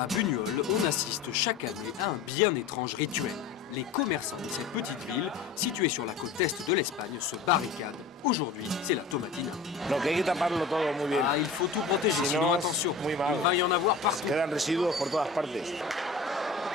À Buñol, on assiste chaque année à un bien étrange rituel. Les commerçants de cette petite ville, située sur la côte est de l'Espagne, se barricadent. Aujourd'hui, c'est la tomatina. Ah, il faut tout protéger, sinon attention, il va y en avoir partout.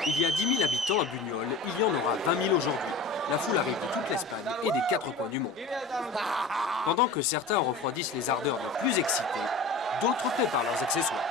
Il y a 10 000 habitants à Buñol, il y en aura 20 000 aujourd'hui. La foule arrive de toute l'Espagne et des 4 coins du monde. Pendant que certains refroidissent les ardeurs des plus excités, d'autres préparent leurs accessoires.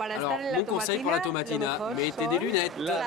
Alors, mon conseil pour la tomatina, mettez des lunettes. La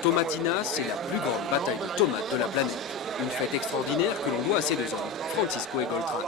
tomatina, c'est la plus grande bataille de tomates de la planète. Une fête extraordinaire que l'on doit à ces deux hommes, Francisco et Goltran.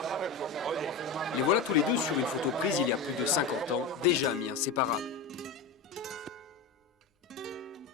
Les voilà tous les deux sur une photo prise il y a plus de 50 ans, déjà amis inséparables.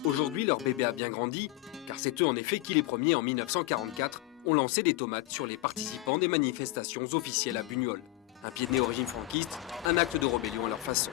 Aujourd'hui, leur bébé a bien grandi, car c'est eux en effet qui les premiers, en 1944, ont lancé des tomates sur les participants des manifestations officielles à Buñol. Un pied de nez origine franquiste, un acte de rébellion à leur façon.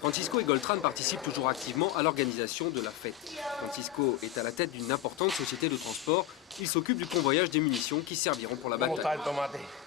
Francisco et Goltran participent toujours activement à l'organisation de la fête. Francisco est à la tête d'une importante société de transport. Il s'occupe du convoyage des munitions qui serviront pour la bataille.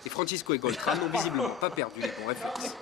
Et Francisco et Goltran n'ont visiblement pas perdu les bons réflexes.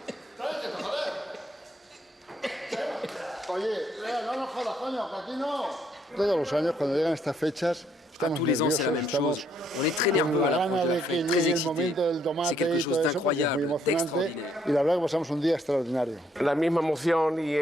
Tous les ans, c'est la même chose. On est très nerveux à l'approche de la fête, très excités. C'est quelque chose d'incroyable, d'extraordinaire.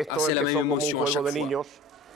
Ah, c'est la même émotion à chaque fois.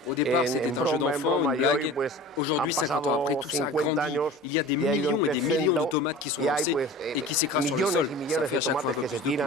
Au départ, c'était un jeu d'enfant, une blague. Aujourd'hui, 50 ans après, tout ça a grandi. Il y a des millions et des millions de tomates qui sont lancées et qui s'écrasent sur le sol. Ça fait à chaque fois un peu plus de bruit.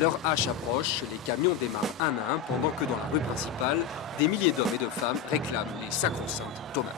Leur hache approche, les camions démarrent un à un pendant que dans la rue principale, des milliers d'hommes et de femmes réclament les sacro-saintes tomates.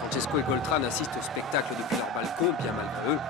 Francisco et Goltran assistent au spectacle depuis leur balcon, bien malgré eux.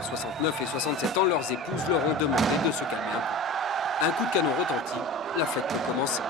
À 69 et 67 ans, leurs épouses leur ont demandé de se calmer un peu. Un coup de canon retentit, la fête peut commencer.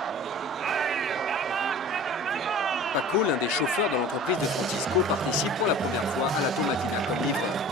Paco, l'un des chauffeurs de l'entreprise de Francisco, participe pour la première fois à la tomatina comme livreur.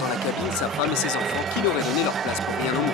Dans la cabine, sa femme et ses enfants qui leur auraient donné leur place pour rien au monde.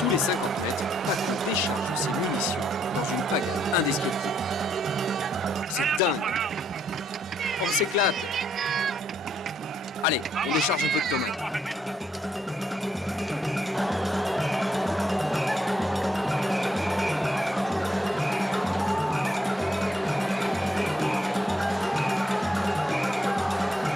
Tous les 50 mètres, Paco décharge ses munitions dans une pagaille indescriptible. C'est dingue! On s'éclate! Allez, on décharge un peu de tomates.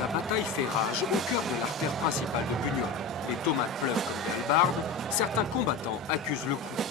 La bataille fait rage au cœur de l'artère principale de Buñol. Les tomates pleuvent comme des hallebardes. Certains combattants accusent le coup.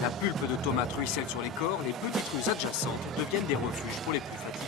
La pulpe de tomates ruisselle sur les corps. Les petites rues adjacentes deviennent des refuges pour les plus fatigués.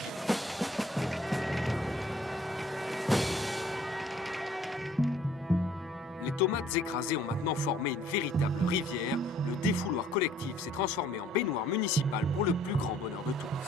Les tomates écrasées ont maintenant formé une véritable rivière. Le défouloir collectif s'est transformé en baignoire municipale pour le plus grand bonheur de tous.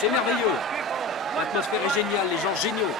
C'est merveilleux! L'atmosphère est géniale, les gens géniaux!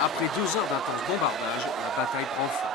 Après 2 heures d'intense bombardage, la bataille prend fin.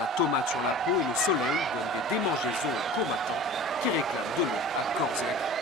La tomate sur la peau et le soleil donnent des démangeaisons aux combattants qui réclament de l'eau à corps et à cœur.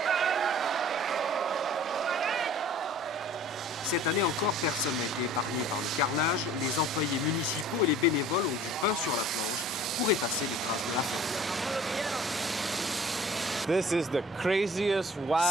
Cette année encore, personne n'a été épargné par le carnage. Les employés municipaux et les bénévoles ont du pain sur la planche pour effacer les traces de la fête.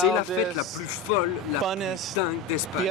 C'est la fête la plus folle, la plus dingue d'Espagne.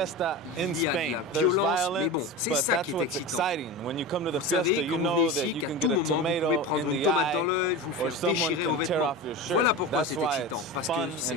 Il y a de la violence, mais bon, c'est ça qui est excitant. Vous savez, quand vous venez ici, qu'à tout moment, vous pouvez prendre une tomate dans l'œil, vous faire déchirer vos vêtements. Voilà pourquoi c'est excitant, parce que c'est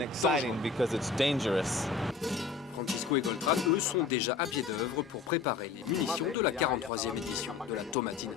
dangereux. Francisco et Goltran, eux, sont déjà à pied d'œuvre pour préparer les munitions de la 43e édition de la tomatina.